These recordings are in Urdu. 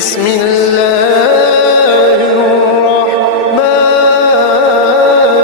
بسم الله الرحمن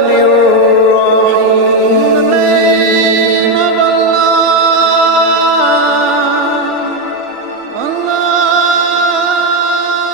الرحيم.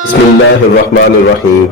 بسم اللہ الرحمن الرحیم.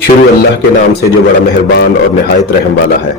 شروع اللہ کے نام سے جو بڑا مہربان اور نہایت رحم والا ہے.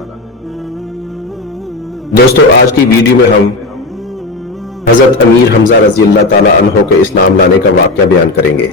دوستو، آج کی ویڈیو میں ہم حضرت امیر حمزہ رضی اللہ تعالی عنہ کے اسلام لانے کا واقعہ بیان کریں گے.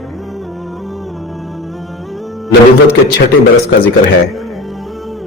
نبوت کے 6 برس کا ذکر ہے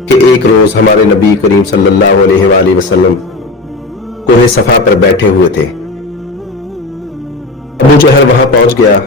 کہ ایک روز ہمارے نبی کریم صلی اللہ علیہ وآلہ وسلم کوہ صفا پر بیٹھے ہوئے تھے. ابو جہل وہاں پہنچ گیا.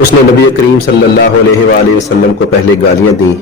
اس نے نبی کریم صلی اللہ علیہ وآلہ وسلم کو پہلے گالیاں دیں،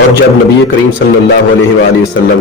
اور جب نبی کریم صلی اللہ علیہ وآلہ وسلم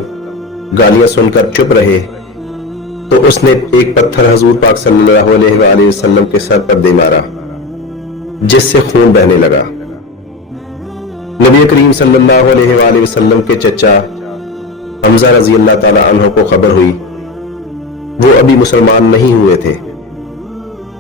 گالیاں سن کر چپ رہے تو اس نے ایک پتھر حضور پاک صلی اللہ علیہ وآلہ وسلم کے سر پر دے مارا، جس سے خون بہنے لگا. نبی کریم صلی اللہ علیہ وآلہ وسلم کے چچا حمزہ رضی اللہ تعالی عنہ کو خبر ہوئی. وہ ابھی مسلمان نہیں ہوئے تھے.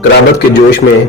قرابت کے جوش میں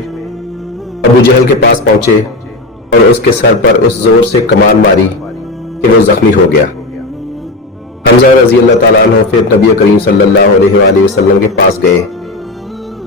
ابو جہل کے پاس پہنچے اور اس کے سر پر اس زور سے کمان ماری کہ وہ زخمی ہو گیا. حمزہ رضی اللہ تعالیٰ عنہ پھر نبی کریم صلی اللہ علیہ وآلہ وسلم کے پاس گئے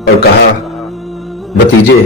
اور کہا، بھتیجے،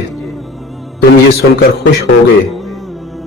تم یہ سن کر خوش ہو گئے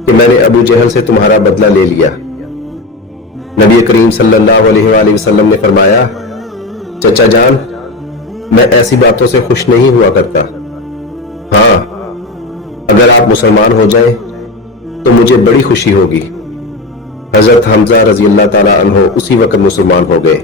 کہ میں نے ابو جہل سے تمہارا بدلہ لے لیا. نبی کریم صلی اللہ علیہ وآلہ وسلم نے فرمایا، چچا جان، میں ایسی باتوں سے خوش نہیں ہوا کرتا. ہاں، اگر آپ مسلمان ہو جائیں تو مجھے بڑی خوشی ہوگی. حضرت حمزہ رضی اللہ تعالیٰ عنہ اسی وقت مسلمان ہو گئے.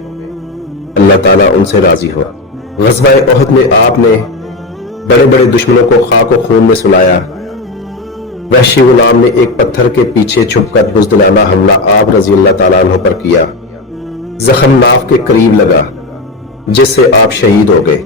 اللہ تعالیٰ ان سے راضی ہو. غزوہ احد میں آپ نے بڑے بڑے دشمنوں کو خاک و خون میں سلایا. وحشی غلام نے ایک پتھر کے پیچھے چھپ کر بزدلانہ حملہ آپ رضی اللہ تعالیٰ عنہ پر کیا. زخم ناف کے قریب لگا، جس سے آپ شہید ہو گئے.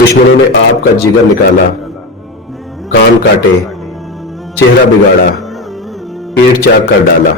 دشمنوں نے آپ کا جگر نکالا، کان کاٹے، چہرہ بگاڑا، پیٹ چاک کر ڈالا.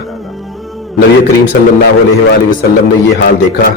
نبی کریم صلی اللہ علیہ وآلہ وسلم نے یہ حال دیکھا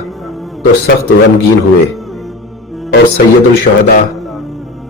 تو سخت غمگین ہوئے اور سید الشہداء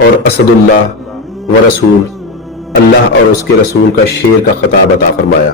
اور اسد اللہ و رسول اللہ اور اس کے رسول کا شیر کا خطاب عطا فرمایا.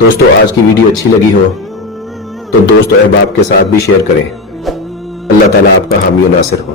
دوستو، آج کی ویڈیو اچھی لگی ہو تو دوست و احباب کے ساتھ بھی شیئر کریں. اللہ تعالیٰ آپ کا حامی و ناصر ہو.